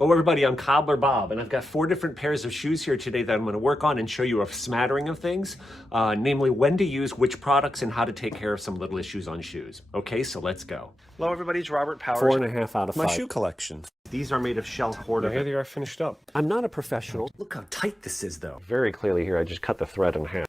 Hello everybody, I'm Cobbler Bob, and I've got 4 different pairs of shoes here today that I'm going to work on and show you a smattering of things, namely when to use which products and how to take care of some little issues on shoes. Okay, so let's go. Hello everybody, it's Robert Powers. 4.5 out of 5. My shoe collection. These are made of shell cord. Here they are finished up. I'm not a professional. Look how tight this is though. Very clearly here, I just cut the thread in half.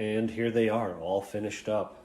And here they are, all finished up.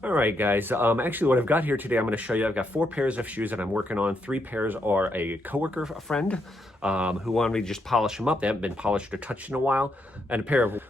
All right, guys. Actually, what I've got here today, I'm going to show you. I've got 4 pairs of shoes that I'm working on. 3 pairs are a coworker friend who wanted me to just polish them up. They haven't been polished or touched in a while. And a pair of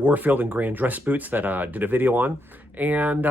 Warfield Grand dress boots that I did a video on. And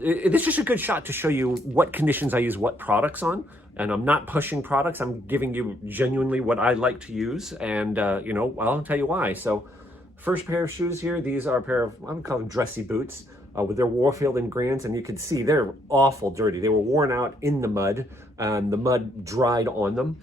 this is just a good shot to show you what conditions I use what products on. And I'm not pushing products. I'm giving you genuinely what I like to use. And, you know, I'll tell you why. So, first pair of shoes here. These are a pair of, I would call them dressy boots. With their Warfield and Grands, and you can see they're awful dirty. They were worn out in the mud, and the mud dried on them,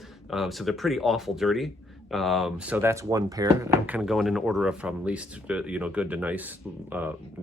so they're pretty awful dirty. So that's one pair. I'm kind of going in order of from least, you know, good to nice,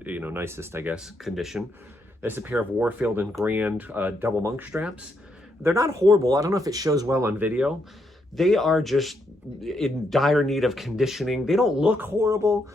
you know, nicest, I guess, condition. There's a pair of Warfield and Grand Double Monk straps. They're not horrible. I don't know if it shows well on video. They are just in dire need of conditioning. They don't look horrible.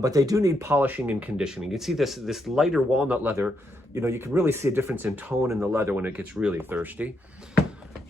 But they do need polishing and conditioning. You can see this lighter walnut leather, you know, you can really see a difference in tone in the leather when it gets really thirsty.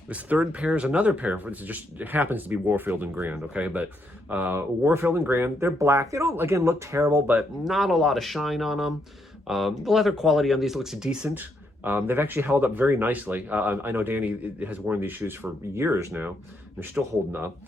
This third pair is another pair, which it happens to be Warfield and Grand, okay? But Warfield and Grand, they're black. They don't, again, look terrible, but not a lot of shine on them. The leather quality on these looks decent. They've actually held up very nicely. I know Danny has worn these shoes for years now. They're still holding up.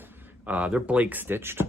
They're Blake stitched.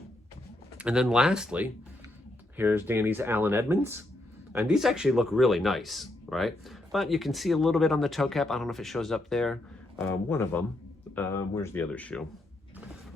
And then lastly, here's Danny's Allen Edmonds, and these actually look really nice, right? But you can see a little bit on the toe cap. I don't know if it shows up there. One of them. Where's the other shoe?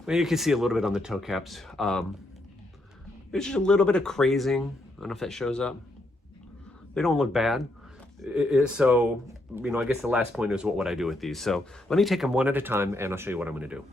Well, you can see a little bit on the toe caps. There's just a little bit of crazing. I don't know if that shows up. They don't look bad. So, you know, I guess the last point is what would I do with these? So let me take them one at a time, and I'll show you what I'm going to do.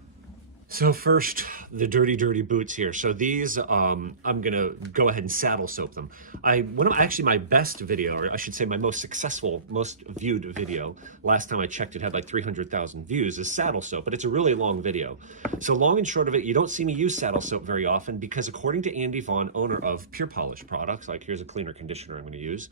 So first, the dirty boots here. So these, I'm gonna go ahead and saddle soap them. Actually my best video, or I should say my most successful, most viewed video, last time I checked it had like 300,000 views, is saddle soap, but it's a really long video. So long and short of it, you don't see me use saddle soap very often because according to Andy Vaughn, owner of Pure Polish products, like here's a cleaner conditioner I'm gonna use,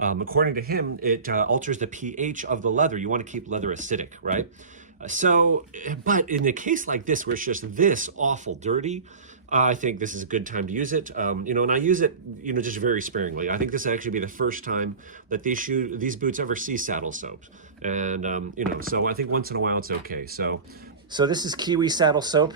according to him, it alters the pH of the leather. You wanna keep leather acidic, right? But in a case like this, where it's just this awful dirty, I think this is a good time to use it. You know, and I use it, you know, just very sparingly. I think this will actually be the first time that these boots ever see saddle soaps. And, you know, so I think once in a while it's okay. So this is Kiwi Saddle Soap.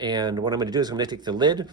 And what I'm going to do is I'm going to take the lid,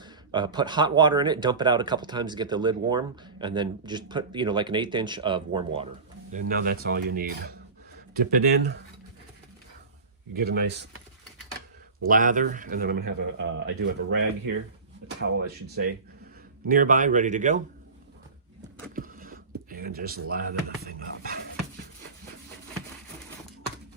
put hot water in it, dump it out a couple times to get the lid warm, and then just put, you know, like an 1/8 inch of warm water. And now that's all you need. Dip it in. You get a nice lather, and then I'm gonna have I do have a rag here, a towel I should say, nearby, ready to go. And just lather the thing up.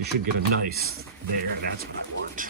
You should get a nice, there, that's what I want.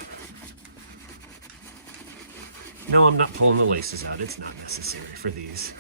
No, I'm not pulling the laces out. It's not necessary for these.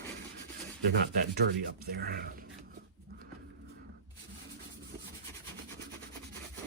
They're not that dirty up there.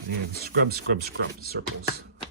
And scrub, circles. A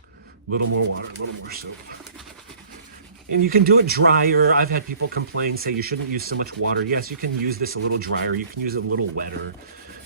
little more water, a little more soap. And you can do it drier. I've had people complain, say you shouldn't use so much water. Yes, you can use this a little drier. You can use it a little wetter.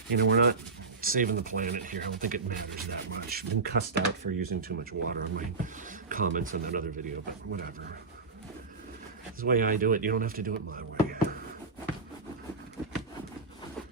You know, we're not saving the planet here. I don't think it matters that much. I've been cussed out for using too much water in my comments on that other video, but whatever. This is the way I do it. You don't have to do it my way.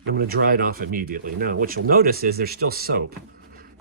I'm gonna dry it off immediately. Now, what you'll notice is there's still soap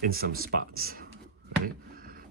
in some spots, right?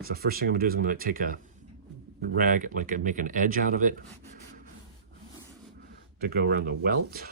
So first thing I'm gonna do is I'm gonna take a rag, like make an edge out of it to go around the welt,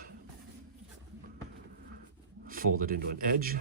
fold it into an edge.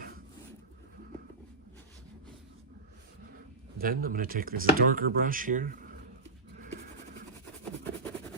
Then I'm gonna take this darker brush here,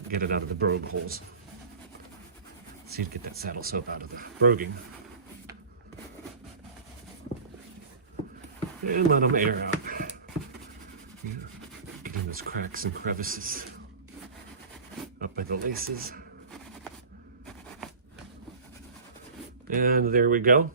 get it out of the brogue holes. See to get that saddle soap out of the broguing. And let them air out. Yeah. Get in those cracks and crevices up by the laces. And there we go.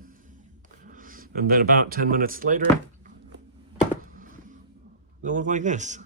And then about 10 minutes later, they'll look like this.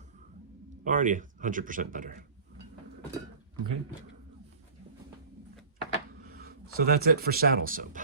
Already 100% better. Okay. So that's it for saddle soap.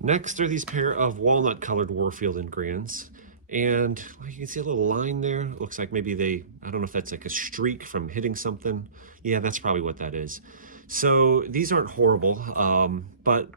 Next are these pair of walnut colored Warfield Grands. And well, you can see a little line there. It looks like maybe I don't know if that's like a streak from hitting something. Yeah, that's probably what that is. So these aren't horrible, but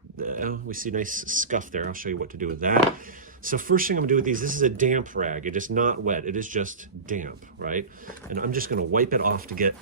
we see a nice scuff there. I'll show you what to do with that. So first thing I'm gonna do with these, this is a damp rag. It is not wet, it is just damp, right? And I'm just gonna wipe it off to get,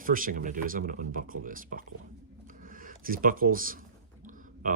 first thing I'm gonna do is I'm gonna unbuckle this buckle. These buckles,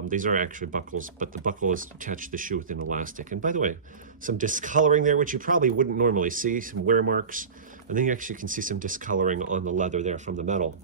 these are actually buckles, but the buckle is attached to the shoe with an elastic. And by the way, some discoloring there, which you probably wouldn't normally see, some wear marks. And then you actually can see some discoloring on the leather there from the metal,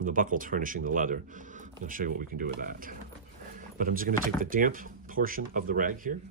the buckle tarnishing the leather. I'll show you what we can do with that. But I'm just gonna take the damp portion of the rag here.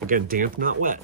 Again, damp, not wet,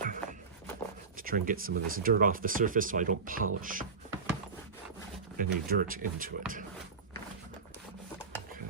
to try and get some of this dirt off the surface so I don't polish any dirt into it. Okay,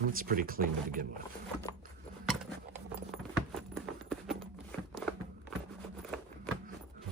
and it's pretty clean to begin with.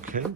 Okay,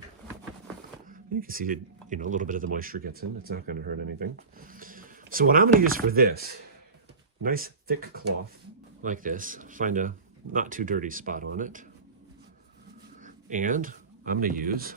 you can see it, a little bit of the moisture gets in. It's not going to hurt anything. So what I'm going to use for this, nice thick cloth like this, find a not too dirty spot on it. And I'm going to use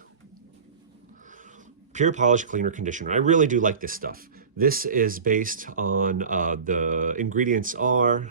Pure Polish Cleaner Conditioner. I really do like this stuff. This is based on the ingredients are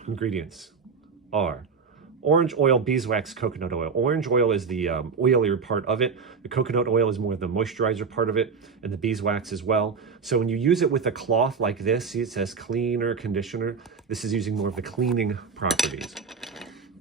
orange oil, beeswax, coconut oil. Orange oil is the oilier part of it. The coconut oil is more the moisturizer part of it, and the beeswax as well. So when you use it with a cloth like this, see it says cleaner conditioner. This is using more of the cleaning properties.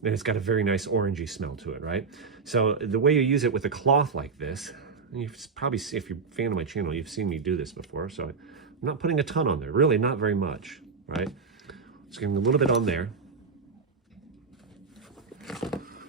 And it's got a very nice orangey smell to it, right? So the way you use it with a cloth like this, you've probably seen, if you're a fan of my channel, you've seen me do this before. So I'm not putting a ton on there, really not very much, right? Just getting a little bit on there.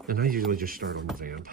And I usually just start on the vamp.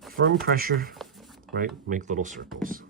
Firm pressure, right? Make little circles.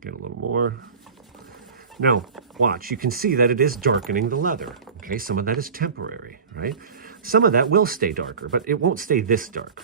Get a little more. Now, watch, you can see that it is darkening the leather. Okay, some of that is temporary, right? Some of that will stay darker, but it won't stay this dark.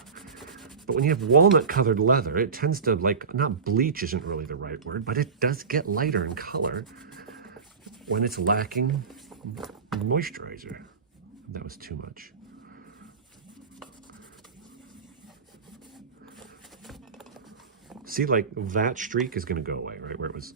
But when you have walnut colored leather, it tends to not bleach isn't really the right word, but it does get lighter in color when it's lacking moisturizer. That was too much. See, that streak is gonna go away, right, where it was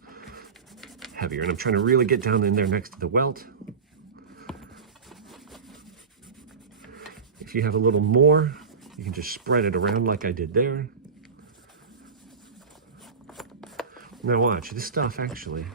heavier. And I'm trying to really get down in there next to the welt. If you have a little more, you can just spread it around like I did there. Now watch, this stuff actually,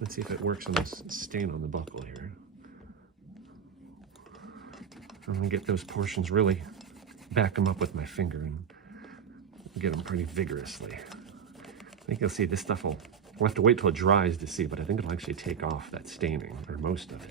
let's see if it works on this stain on the buckle here. I'm gonna get those portions really, back them up with my finger and get them pretty vigorously. I think you'll see this stuff we'll have to wait till it dries to see, but I think it'll actually take off that staining, or most of it.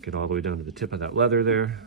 Get all the way down to the tip of that leather there.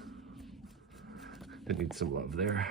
It needs some love there.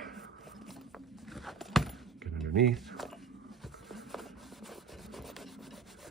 Get underneath.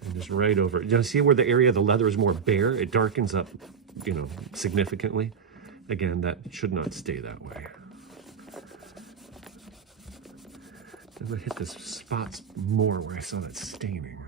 And just right over it. You see where the area of the leather is more bare? It darkens up, significantly. Again, that should not stay that way. Then I hit this spots more where I saw that staining.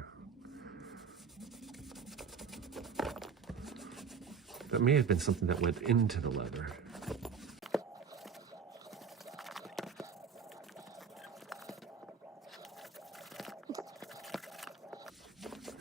That may have been something that went into the leather.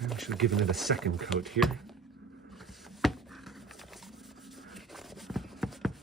I should have given it a second coat here.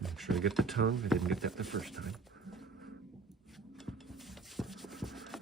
Make sure I get the tongue. I didn't get that the first time.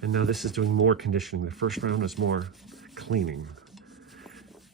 And now this is doing more conditioning. The first round was more cleaning.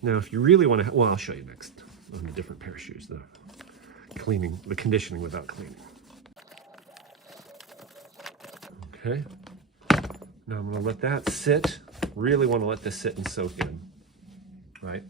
Now, if you really want to, well, I'll show you next on a different pair of shoes, the conditioning without cleaning. Okay. Now I'm going to let that sit. Really want to let this sit and soak in, right?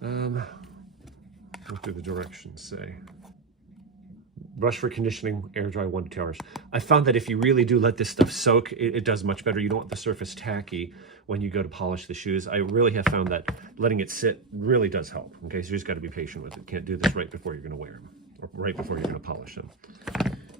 Go through the directions, say. brush for conditioning, air dry 1 to 2 hours. I found that if you really do let this stuff soak, it does much better. You don't want the surface tacky when you go to polish the shoes. I really have found that letting it sit really does help. Okay, so you just got to be patient with it. Can't do this right before you're going to wear them, or right before you're going to polish them.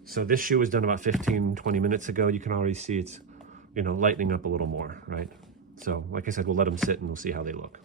So this shoe was done about 15-20 minutes ago. You can already see it's, you know, lightening up a little more, right? So like I said, we'll let them sit and we'll see how they look.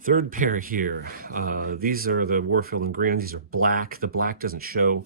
Third pair here. These are the Warfield Grand. These are black. The black doesn't show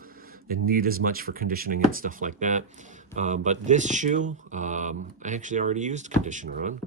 the need as much for conditioning and stuff like that. But this shoe, I actually already used conditioner on,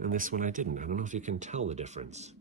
and this one I didn't. I don't know if you can tell the difference.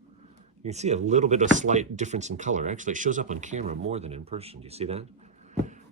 You can see a little bit of slight difference in color. Actually, it shows up on camera more than in person. Do you see that?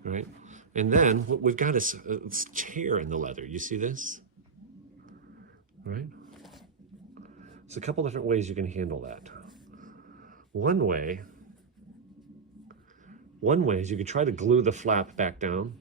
Right? And then what we've got is a tear in the leather. You see this? Right? There's a couple different ways you can handle that. One way is you could try to glue the flap back down,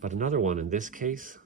but another one, in this case,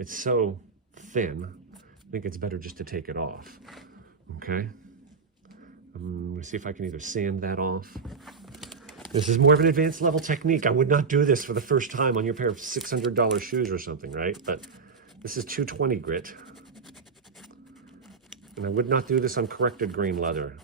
it's so thin, I think it's better just to take it off, okay? I'm gonna see if I can either sand that off. This is more of an advanced level technique. I would not do this for the first time on your pair of $600 shoes or something, right? But this is 220 grit. And I would not do this on corrected grain leather.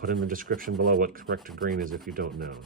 Put in the description below what corrected grain is if you don't know.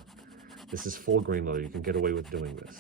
This is full grain leather. You can get away with doing this.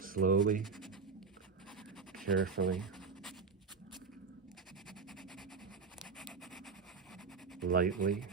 Slowly, carefully, lightly.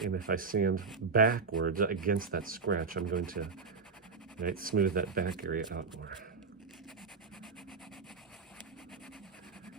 And if I sand backwards against that scratch, I'm going to smooth that back area out more.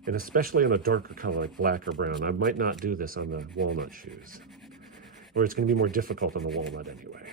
And especially on a darker color like black or brown. I might not do this on the walnut shoes, or it's going to be more difficult on the walnut anyway.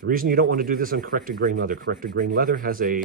The reason you don't want to do this on corrected grain leather has a,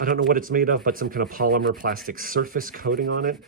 I don't know what it's made of, but some kind of polymer plastic surface coating on it,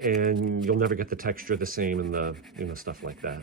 and you'll never get the texture the same and the, stuff like that.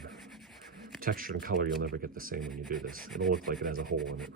Texture and color you'll never get the same when you do this. It'll look like it has a hole in it.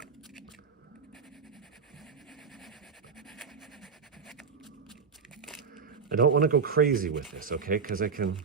I don't want to go crazy with this, okay? Because I can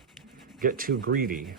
get too greedy.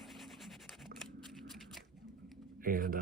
And,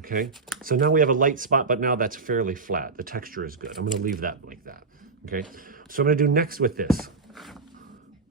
okay? So now we have a light spot, but now that's fairly flat. The texture is good. I'm going to leave that like that, okay? So I'm going to do next with this.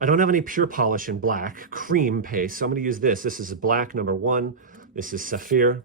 I don't have any pure polish in black, cream paste, so I'm going to use this. This is black #1. This is Saphir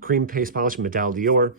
cream paste polish, Medaille D'Or.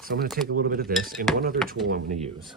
So I'm going to take a little bit of this, and one other tool I'm going to use.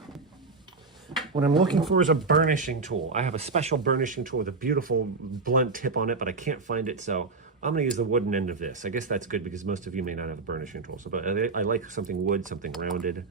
What I'm looking for is a burnishing tool. I have a special burnishing tool with a beautiful blunt tip on it, but I can't find it, so I'm going to use the wooden end of this. I guess that's good because most of you may not have a burnishing tool. So, but I like something wood, something rounded.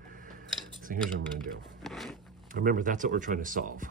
So here's what I'm going to do. Remember, that's what we're trying to solve.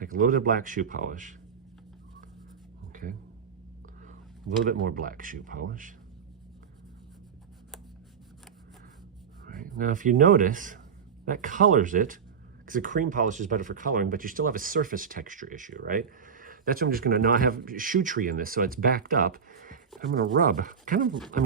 Take a little bit of black shoe polish. Okay. A little bit more black shoe polish. Now, if you notice, that colors it, because the cream polish is better for coloring, but you still have a surface texture issue, right? That's what I'm just going to, now I have shoe tree in this, so it's backed up. I'm going to rub,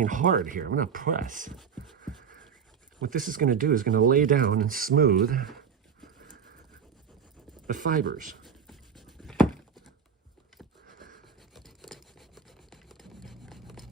hard here. I'm going to press. What this is going to do is going to lay down and smooth the fibers.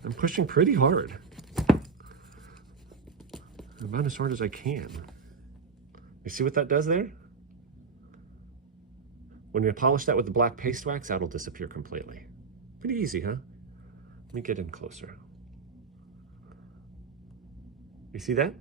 I'm pushing pretty hard. About as hard as I can. You see what that does there? When you polish that with the black paste wax, that'll disappear completely. Pretty easy, huh? Let me get in closer. You see that?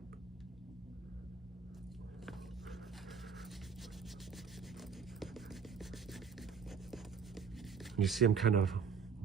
You see I'm kind of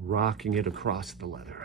rocking it across the leather.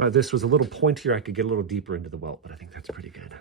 If this was a little pointier, I could get a little deeper into the welt, but I think that's pretty good.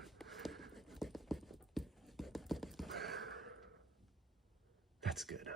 That's good.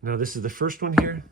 Now this is the first one here.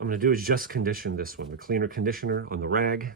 I'm going to do is just condition this one. The cleaner conditioner on the rag.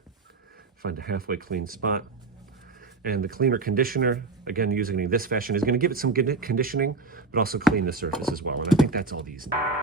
Find a halfway clean spot. And the cleaner conditioner, again, using it in this fashion, is going to give it some good conditioning, but also clean the surface as well. And I think that's all these need.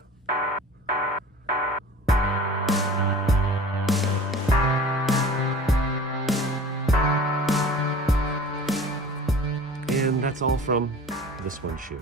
that's all from this one shoe.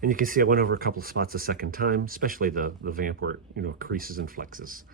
And you can see I went over a couple of spots a second time, especially the vamp where it, creases and flexes.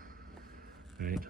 Right?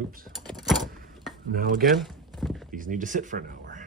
Oops. Now again, these need to sit for an hour.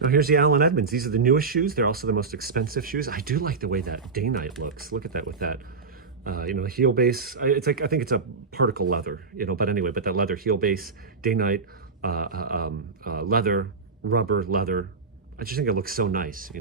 Now here's the Allen Edmonds. These are the newest shoes. They're also the most expensive shoes. I do like the way that day-night looks. Look at that with that, the heel base. It's like, I think it's a particle leather, but anyway, but that leather heel base, day-night, leather, rubber, leather. I just think it looks so nice,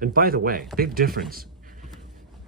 And by the way, big difference.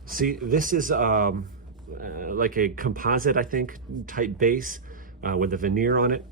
See, this is like a composite, I think, type base with a veneer on it.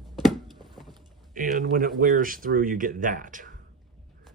And when it wears through, you get that.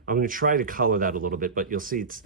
I'm going to try to color that a little bit, but you'll see it's,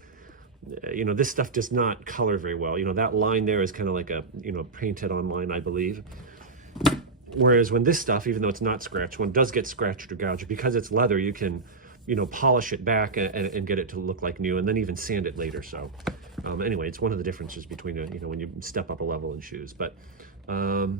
this stuff does not color very well. That line there is kind of like a, painted on line, I believe. Whereas when this stuff, even though it's not scratched, when it does get scratched or gouged, because it's leather, you can, polish it back and get it to look like new, and then even sand it later. So anyway, it's one of the differences between, when you step up a level in shoes. But, oh,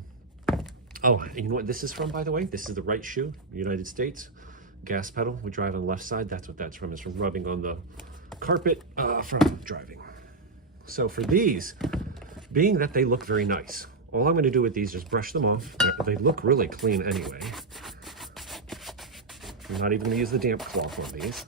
you know what this is from, by the way? This is the right shoe, United States. Gas pedal, we drive on the left side. That's what that's from. It's from rubbing on the carpet from driving. So for these, being that they look very nice, all I'm going to do with these is brush them off. They look really clean anyway. I'm not even going to use the damp cloth on these.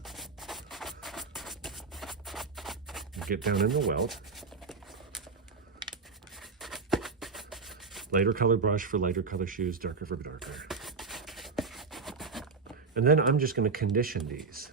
Get down in the welt. Lighter color brush for lighter color shoes, darker for darker. And then I'm just going to condition these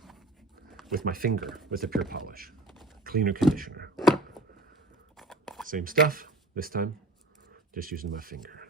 with my finger with a pure polish. Cleaner conditioner. Same stuff, this time just using my finger.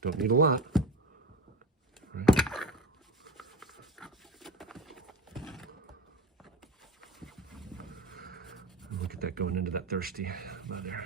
Don't need a lot. Right. Look at that going into that thirsty leather.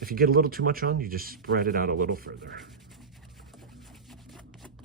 If you get a little too much on, you just spread it out a little further.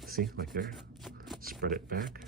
See, like there. Spread it back.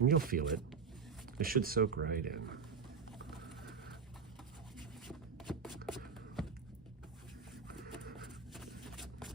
And you'll feel it. It should soak right in.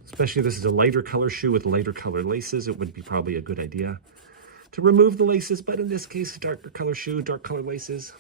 Especially if this is a lighter color shoe with lighter color laces, it would be probably a good idea to remove the laces, but in this case, darker color shoe, dark color laces,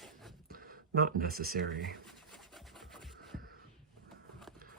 not necessary.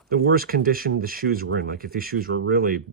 The worst condition the shoes were in, like if these shoes were really,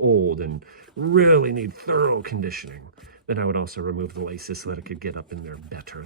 old and really need thorough conditioning, then I would also remove the laces so that it could get up in there better.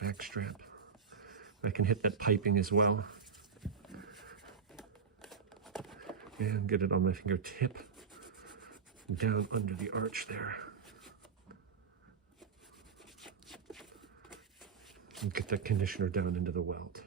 Back strap. I can hit that piping as well. And get it on my fingertip, down under the arch there. And get that conditioner down into the welt.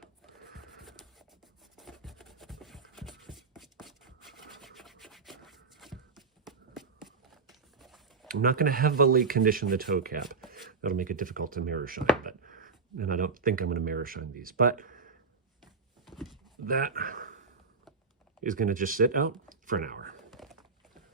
I'm not going to heavily condition the toe cap. That'll make it difficult to mirror shine, and I don't think I'm going to mirror shine these, but that is going to just sit out for an hour.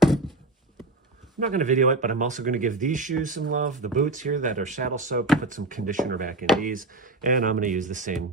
I'm not going to video it, but I'm also going to give these shoes some love. The boots here that are saddle soap, put some conditioner back in these, and I'm going to use the same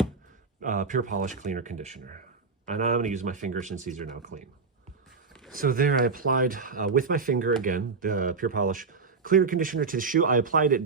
pure polish cleaner conditioner. And I'm going to use my finger since these are now clean. So there I applied with my finger again, the pure polish cleaner conditioner to the shoe. I applied it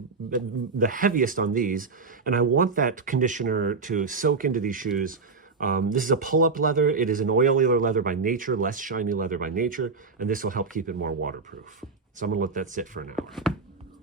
the heaviest on these, and I want that conditioner to soak into these shoes. This is a pull-up leather. It is an oilier leather by nature, less shiny leather by nature, and this will help keep it more waterproof. So I'm gonna let that sit for an hour.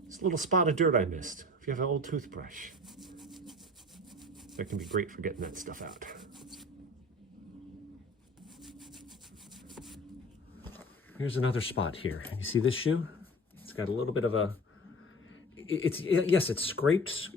It's a little spot of dirt I missed. If you have an old toothbrush, that can be great for getting that stuff out. Here's another spot here. You see this shoe? It's got a little bit of a, yes, it's scraped,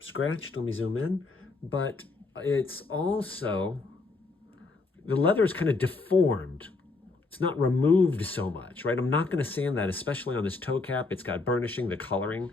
scratched. Let me zoom in, but it's also, the leather is kind of deformed. It's not removed so much, right? I'm not going to sand that, especially on this toe cap. It's got burnishing, the coloring.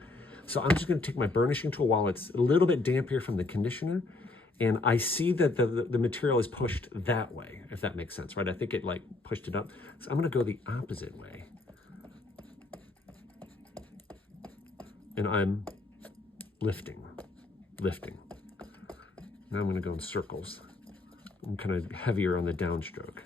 So I'm just going to take my burnishing tool while it's a little bit damp here from the conditioner. And I see that the material is pushed that way, if that makes sense, right? I think it like pushed it up. So I'm going to go the opposite way. And I'm lifting. Now I'm going to go in circles. I'm kind of heavier on the downstroke.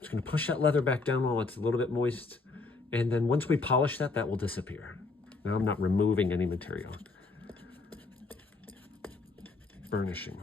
Just going to push that leather back down while it's a little bit moist. And then once we polish that, that will disappear. Now I'm not removing any material. Burnishing.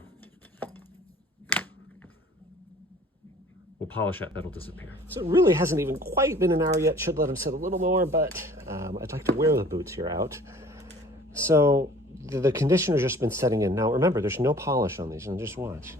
We'll polish that, that'll disappear. So it really hasn't even quite been an hour yet. Should let them sit a little more, but I'd like to wear the boots here out. So the conditioner's just been setting in. Now remember, there's no polish on these, and just watch.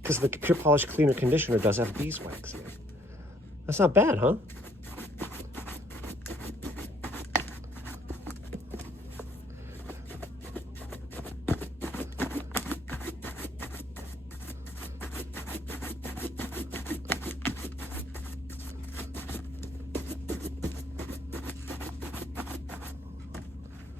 Because the Pure Polish Cleaner Conditioner does have beeswax in it. That's not bad, huh?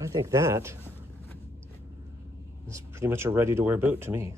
I think that is pretty much a ready-to-wear boot to me.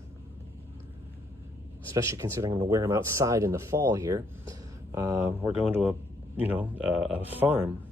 Especially considering I'm going to wear them outside in the fall here. We're going to a farm,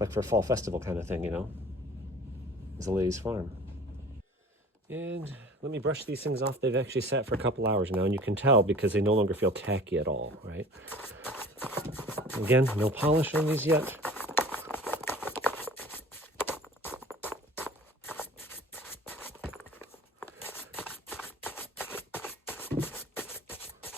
like for a fall festival kind of thing, you know. It's a lady's farm. And let me brush these things off. They've actually sat for a couple hours now, and you can tell because they no longer feel tacky at all, right? Again, no polish on these yet.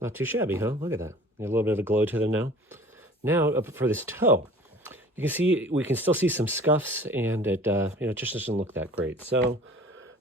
Not too shabby, huh? Look at that. A little bit of a glow to them now. Now, up for this toe, you can see, we can still see some scuffs, and it, it just doesn't look that great. So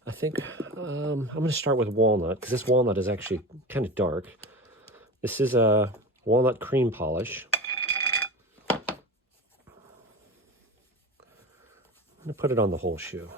I think I'm going to start with walnut, because this walnut is actually kind of dark. This is a walnut cream polish. I'm going to put it on the whole shoe.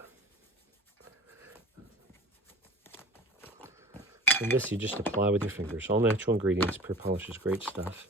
And this you just apply with your fingers. All natural ingredients. Pure Polish is great stuff.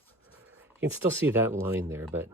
You can still see that line there, but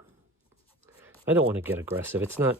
I don't want to get aggressive. It's not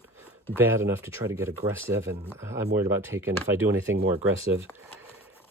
bad enough to try to get aggressive, and I'm worried about taking, if I do anything more aggressive,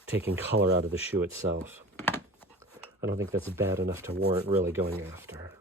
taking color out of the shoe itself. I don't think that's bad enough to warrant really going after.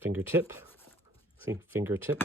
Fingertip. See, fingertip.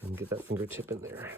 And get that fingertip in there.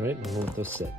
And we'll let those sit.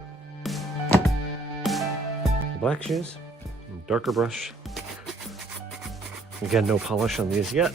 The black shoes, darker brush. Again, no polish on these yet.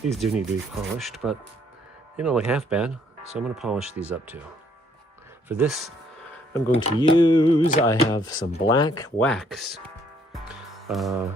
These do need to be polished, but they don't look half bad, so I'm going to polish these up too. For this, I'm going to use, I have some black wax.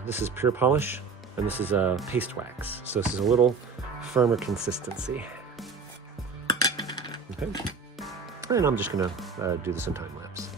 This is Pure Polish, and this is paste wax. So this is a little firmer consistency. Okay, and I'm just gonna do this in time lapse.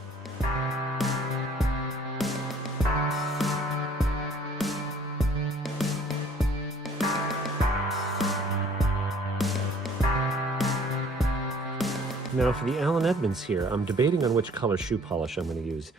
Now for the Allen Edmonds here, I'm debating on which color shoe polish I'm going to use.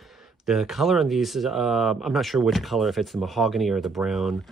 The color on these is, I'm not sure which color, if it's the mahogany or the brown.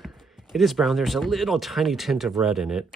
It is brown. There's a little tiny tint of red in it.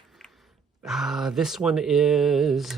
This one is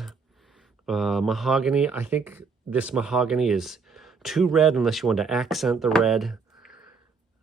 mahogany. I think this mahogany is too red unless you want to accent the red.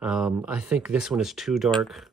I think this one is too dark.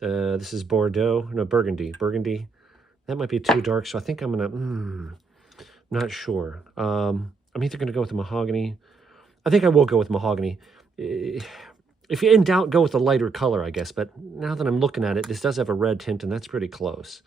This is Bordeaux. No, Burgundy. Burgundy. That might be too dark, so I think I'm going to... not sure. I'm either going to go with the mahogany. I think I will go with mahogany. If you're in doubt, go with the lighter color, I guess. But now that I'm looking at it, this does have a red tint, and that's pretty close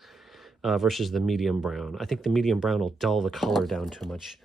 versus the medium brown. I think the medium brown will dull the color down too much,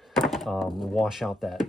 wash out that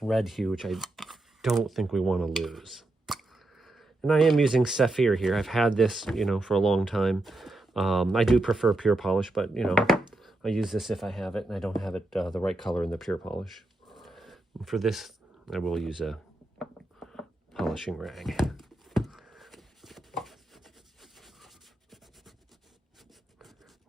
red hue, which I don't think we want to lose. And I am using Saphir here. I've had this, for a long time. I do prefer pure polish, but you know, I use this if I have it and I don't have it the right color in the pure polish. And for this, I will use a polishing rag.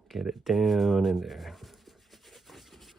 Get it down in there.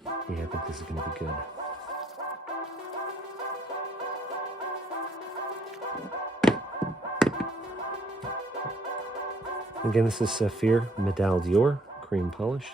Yeah, I think this is going to be good. Again, this is Saphir Medaille D'Or, cream polish.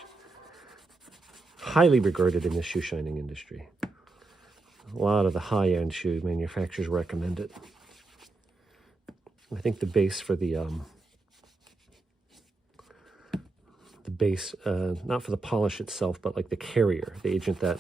Highly regarded in the shoe shining industry. A lot of the high-end shoe manufacturers recommend it. I think the base for the base, not for the polish itself, but like the carrier, the agent that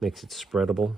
makes it spreadable,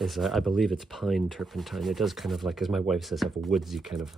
is I believe it's pine turpentine. It does kind of, like, as my wife says, have a woodsy kind of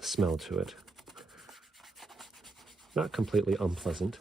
smell to it. Not completely unpleasant.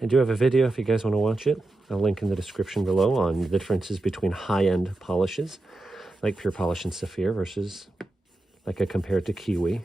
I do have a video if you guys want to watch it. I'll link in the description below on the differences between high-end polishes, like Pure Polish and Saphir, versus like I compared to Kiwi.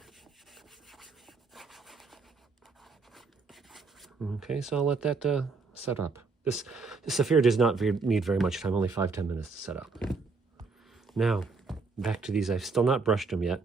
Okay, so I'll let that set up. This Saphir does not need very much time, only 5-10 minutes to set up. Now, back to these. I've still not brushed them yet.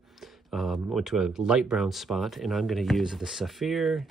Went to a light brown spot, and I'm going to use the Saphir,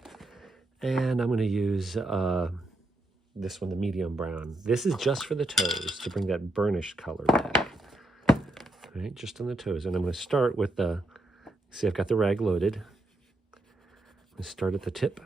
and I'm going to use this one, the medium brown. This is just for the toes, to bring that burnished color back. All right, just on the toes. And I'm going to start with the, see, I've got the rag loaded. I'm going to start at the tip,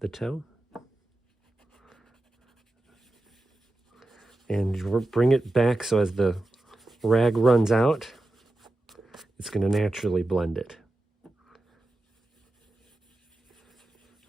the toe, and bring it back so as the rag runs out, it's going to naturally blend it.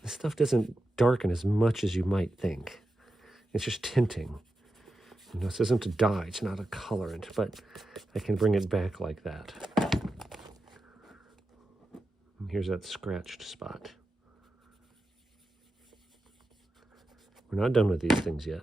This stuff doesn't darken as much as you might think. It's just tinting. You know, this isn't a dye, it's not a colorant, but I can bring it back like that. And here's that scratched spot. We're not done with these things yet.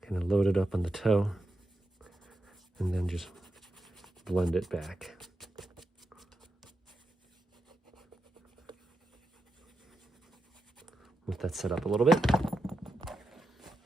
Kind of load it up on the toe, and then just blend it back. Let that set up a little bit. All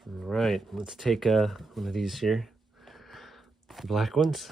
right, let's take one of these here, the black ones.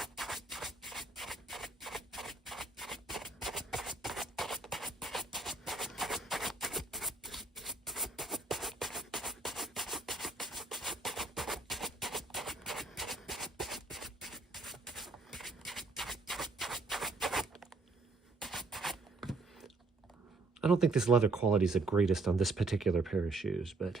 I don't think this leather quality is the greatest on this particular pair of shoes, but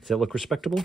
does that look respectable?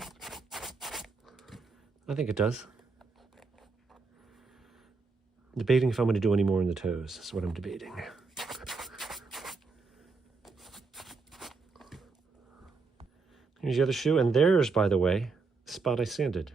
I think it does. I'm debating if I'm going to do any more in the toes. That's what I'm debating. Here's the other shoe, and there's, by the way, the spot I sanded.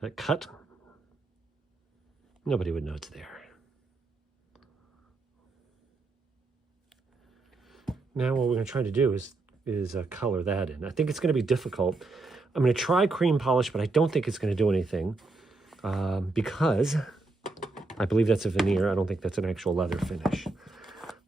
That cut, nobody would know it's there. Now what we're going to try to do is color that in. I think it's going to be difficult. I'm going to try cream polish, but I don't think it's going to do anything because I believe that's a veneer. I don't think that's an actual leather finish.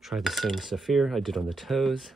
Try the same Saphir I did on the toes.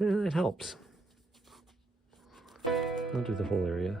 It helps. I'll do the whole area.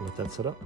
Let that set up.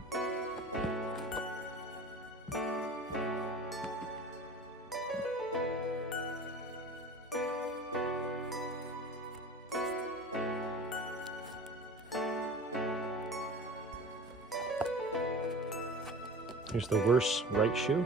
Here's the worst right shoe.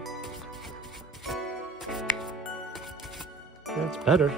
That's better.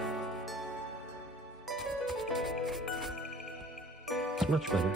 It's much better.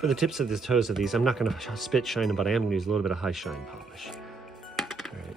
For the tips of the toes of these, I'm not going to spit shine them, but I am going to use a little bit of high shine polish. All right.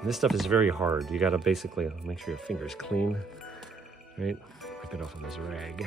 And this stuff is very hard. You got to basically make sure your finger's clean. All right. Rip it off on this rag.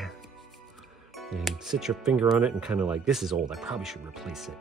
And sit your finger on it and kind of like, this is old. I probably should replace it.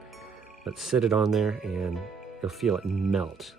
But sit it on there and you'll feel it melt.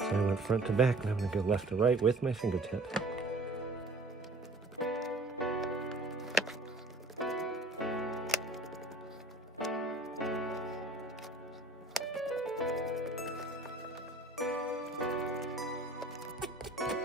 So I went front to back, and I'm going to go left to right with my fingertip.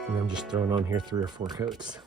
And I'm just throwing on here 3 or 4 coats.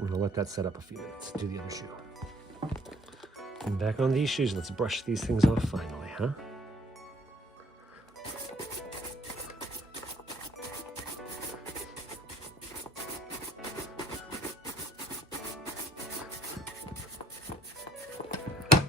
I'm going to let that set up a few minutes. Do the other shoe. And back on these shoes, let's brush these things off finally, huh?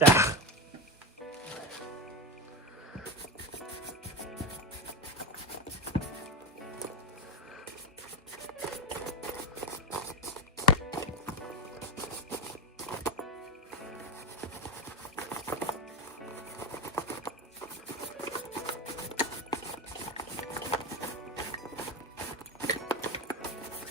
Ah.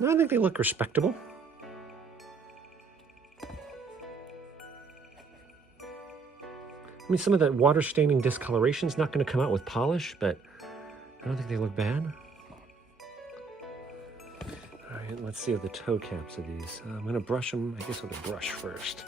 No, I think they look respectable. I mean, some of that water staining discoloration is not going to come out with polish, but I don't think they look bad. All right, let's see the toe caps of these. I'm going to brush them, I guess, with a brush first.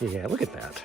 Yeah, look at that.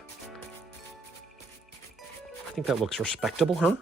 I think that looks respectable, huh?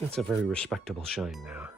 That's a very respectable shine now.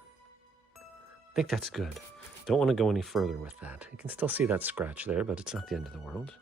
I think that's good. Don't want to go any further with that. You can still see that scratch there, but it's not the end of the world.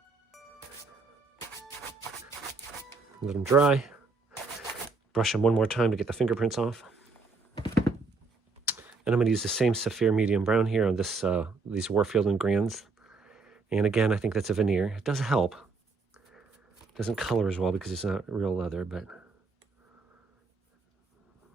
Let them dry. Brush them one more time to get the fingerprints off. And I'm going to use the same Saphir medium brown here on this these Warfield Grands. And again, I think that's a veneer. It does help. It doesn't color as well because it's not real leather, but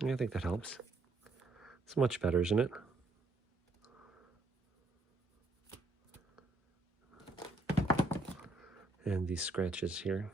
yeah, I think that helps. It's much better, isn't it? And these scratches here.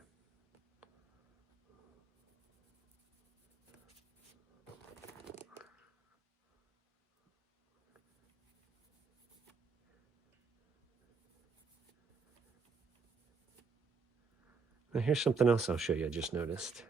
Now here's something else I'll show you I just noticed.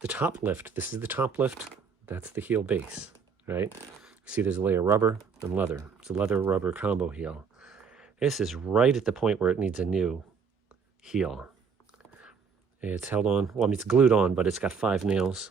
The top lift, this is the top lift, that's the heel base, right? You see there's a layer of rubber and leather. It's a leather-rubber combo heel. This is right at the point where it needs a new heel. It's held on, well, I mean, it's glued on, but it's got 5 nails.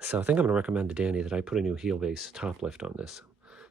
So I think I'm going to recommend to Danny that I put a new heel base top lift on this.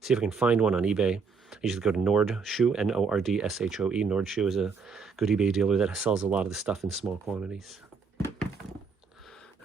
See if I can find one on eBay. I usually go to Nord Shoe, N-O-R-D-S-H-O-E. Nord Shoe is a good eBay dealer that sells a lot of the stuff in small quantities.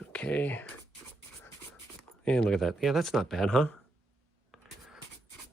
Okay. And look at that. Yeah, that's not bad, huh?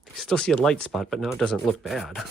You still see a light spot, but now it doesn't look bad.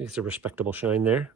It's a respectable shine there.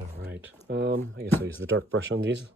All right. I guess I'll use the dark brush on these.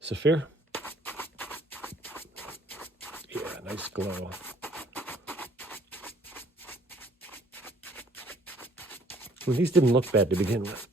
Saphir. Yeah, nice glow. Well, these didn't look bad to begin with.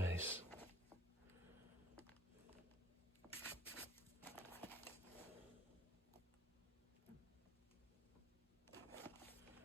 Nice.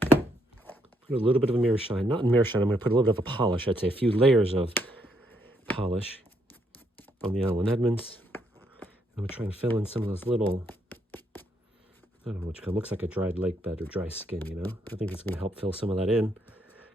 Put a little bit of a mirror shine. Not in mirror shine, I'm going to put a little bit of a polish. I'd say a few layers of polish on the Allen Edmonds. I'm going to try and fill in some of those little, I don't know what you call it, looks like a dried lake bed or dry skin, you know? I think it's going to help fill some of that in.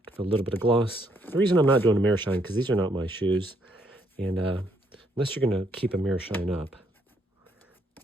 Give a little bit of gloss. The reason I'm not doing a mirror shine, because these are not my shoes. And unless you're going to keep a mirror shine up,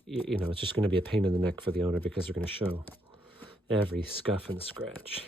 you know, it's just going to be a pain in the neck for the owner because they're going to show every scuff and scratch.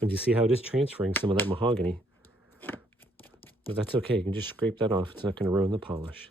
And you see how it is transferring some of that mahogany? But that's okay, you can just scrape that off. It's not going to ruin the polish.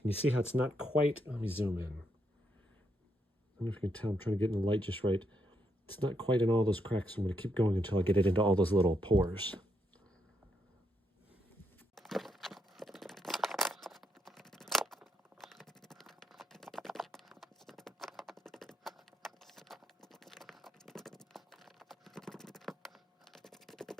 Can you see how it's not quite, let me zoom in. I don't know if you can tell, I'm trying to get in the light just right. It's not quite in all those cracks, so I'm going to keep going until I get it into all those little pores.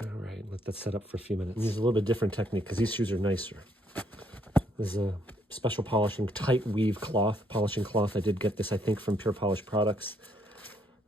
All right, let that set up for a few minutes. Use a little bit different technique because these shoes are nicer. There's a special polishing, tight weave cloth, polishing cloth. I did get this, I think, from Pure Polish Products.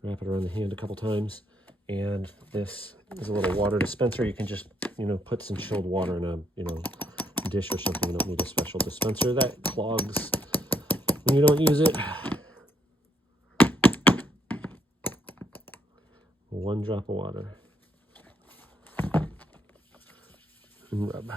Wrap it around the hand a couple times. And this is a little water dispenser. You can just, you know, put some chilled water in a, you know, dish or something. You don't need a special dispenser. That clogs when you don't use it. One drop of water. And rub.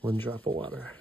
One drop of water.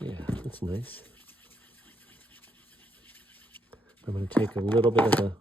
Yeah, that's nice. I'm going to take a little bit of the,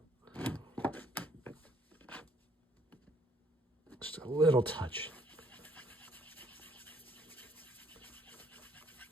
just a little touch.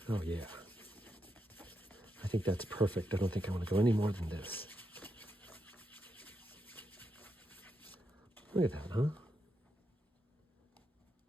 Oh yeah. I think that's perfect. I don't think I want to go any more than this. Look at that, huh?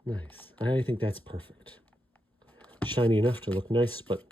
Nice. I think that's perfect. Shiny enough to look nice, but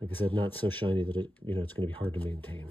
like I said, not so shiny that it, you know, it's going to be hard to maintain.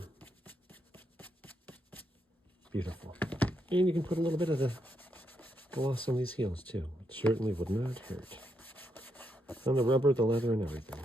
Beautiful. And you can put a little bit of the gloss on these heels too. It certainly would not hurt. On the rubber, the leather, and everything.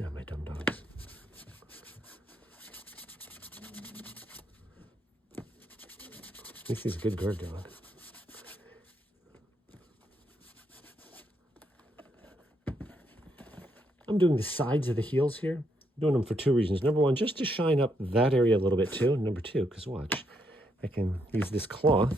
Yeah, my dumb dogs. At least he's a good guard dog. I'm doing the sides of the heels here. I'm doing them for two reasons. Number one, just to shine up that area a little bit too. And number two, because watch, I can use this cloth,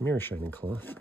mirror shining cloth,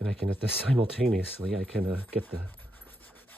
and I can simultaneously, I can get the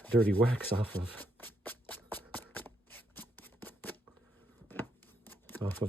dirty wax off of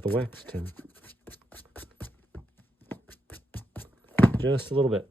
the wax tin. Just a little bit.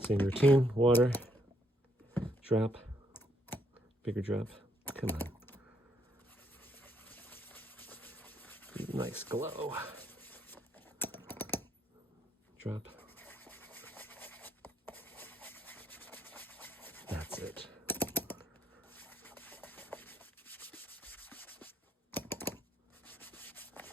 Same routine, water, drop, bigger drop, come on. Nice glow. Drop. That's it.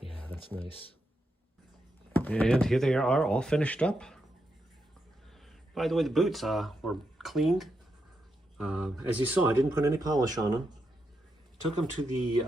Yeah, that's nice. And here they are, all finished up. By the way, the boots were cleaned. As you saw, I didn't put any polish on them. Took them to the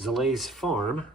Zale's farm.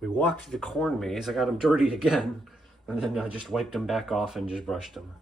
We walked through the corn maze. I got them dirty again, and then I just wiped them back off and just brushed them.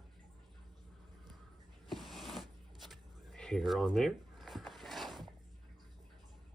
Hair on there.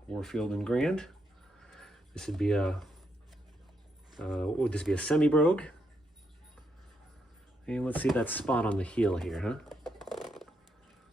Warfield Grand. This would be a, what would this be, a semi-brogue? And let's see that spot on the heel here, huh?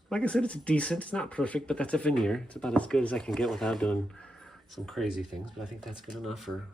Like I said, it's decent. It's not perfect, but that's a veneer. It's about as good as I can get without doing some crazy things. But I think that's good enough for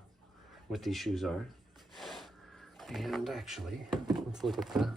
what these shoes are. And actually, let's look at the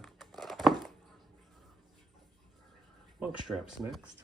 monk straps next.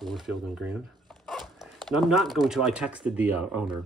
Warfield Grand. And I'm not going to, I texted the owner,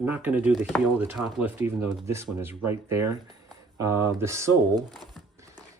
I'm not going to do the heel, the top lift, even though this one is right there. The sole,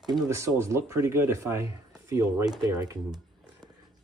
even though the soles look pretty good, if I feel right there, I can,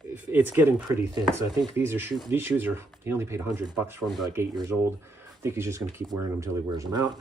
it's getting pretty thin. So I think these shoes are, he only paid $100 for them, they're like 8 years old. I think he's just going to keep wearing them until he wears them out.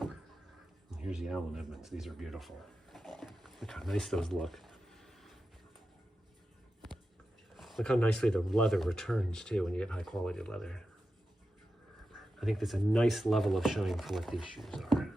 And here's the Allen Edmonds. These are beautiful. Look how nice those look. Look how nicely the leather returns too when you get high quality leather. I think that's a nice level of shine for what these shoes are.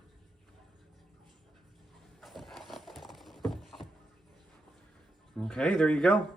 Okay, there you go.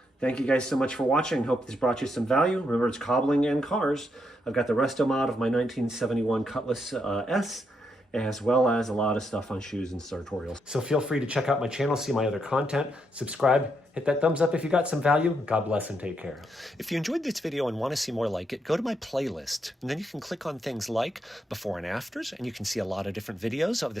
Thank you guys so much for watching. Hope this brought you some value. Remember, it's cobbling and cars. I've got the resto mod of my 1971 Cutlass S, as well as a lot of stuff on shoes and sartorials. So feel free to check out my channel, see my other content, subscribe, hit that thumbs up if you got some value. God bless and take care. If you enjoyed this video and want to see more like it, go to my playlist, and then you can click on things like before and afters, and you can see a lot of different videos of the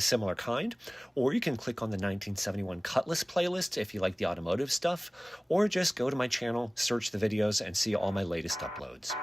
similar kind, or you can click on the 1971 Cutlass playlist if you like the automotive stuff, or just go to my channel, search the videos, and see all my latest uploads.